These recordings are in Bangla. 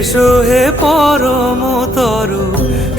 এসো হে পরমতর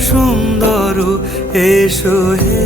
সুন্দর, এসো হে।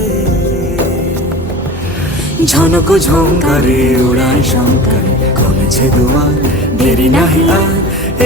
ঝনক ঝঙ্কারে উড়ায় শঙ্কারে, কমেছে দুয়ার দেরি নাহি আর।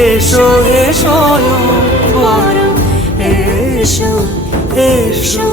এসো হে স্বয়ং বর, এসো এসো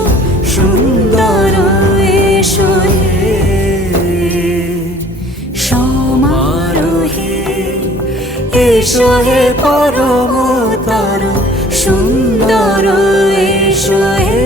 সুন্দর, এসো হে সমারোহে। এসো হে পরমতর সুন্দর, এসো হে।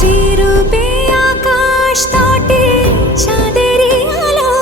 যে রূপে আকাশ তটে চাঁদেরই আলো,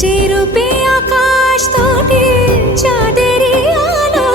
যে রূপে আকাশ তটে চাঁদেরই আলো,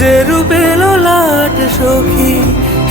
যে রূপে ললাট সখী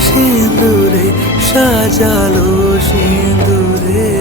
সিঁদুরে সাজালো সিঁদুরে।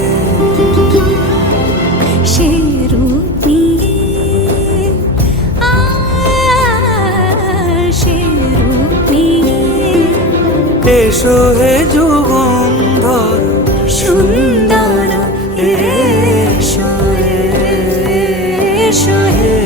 সে রূপ নিয়ে সে রূপ নিয়ে এসো হে যুগন্ধর সুন্দর, এসো এসো হে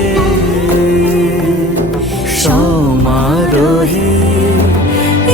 সমারোহে।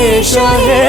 এসো হে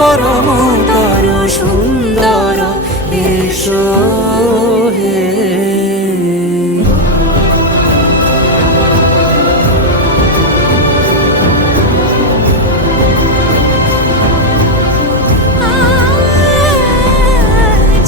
পরমতর সুন্দর, এসো হে।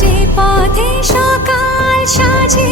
যে পথে সকাল সাজে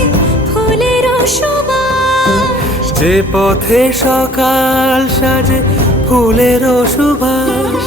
ফুলের সুবাস, যে পথে সকাল সাজে ফুলের সুবাস,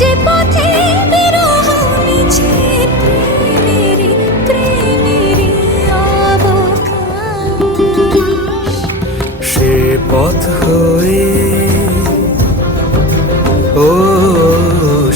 যে পথে বিরহ মিছে প্রেমেরই প্রেমেরই অবকাশ, সে পথ হয়ে ও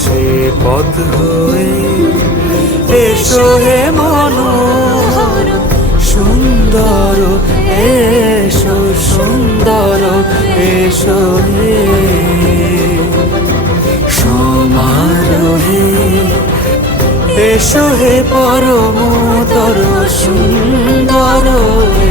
সে পথ হয়ে এসো হে মনোহর সুন্দর, এসো সুন্দর, এসো হে সমারোহে। এসো হে পরমতর সুন্দর,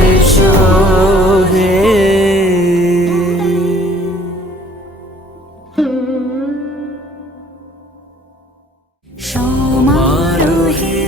এসো হে সমারোহে।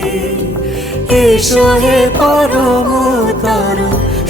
এসো হে পরমতর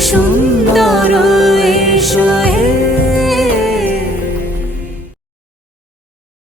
সুন্দর, এসো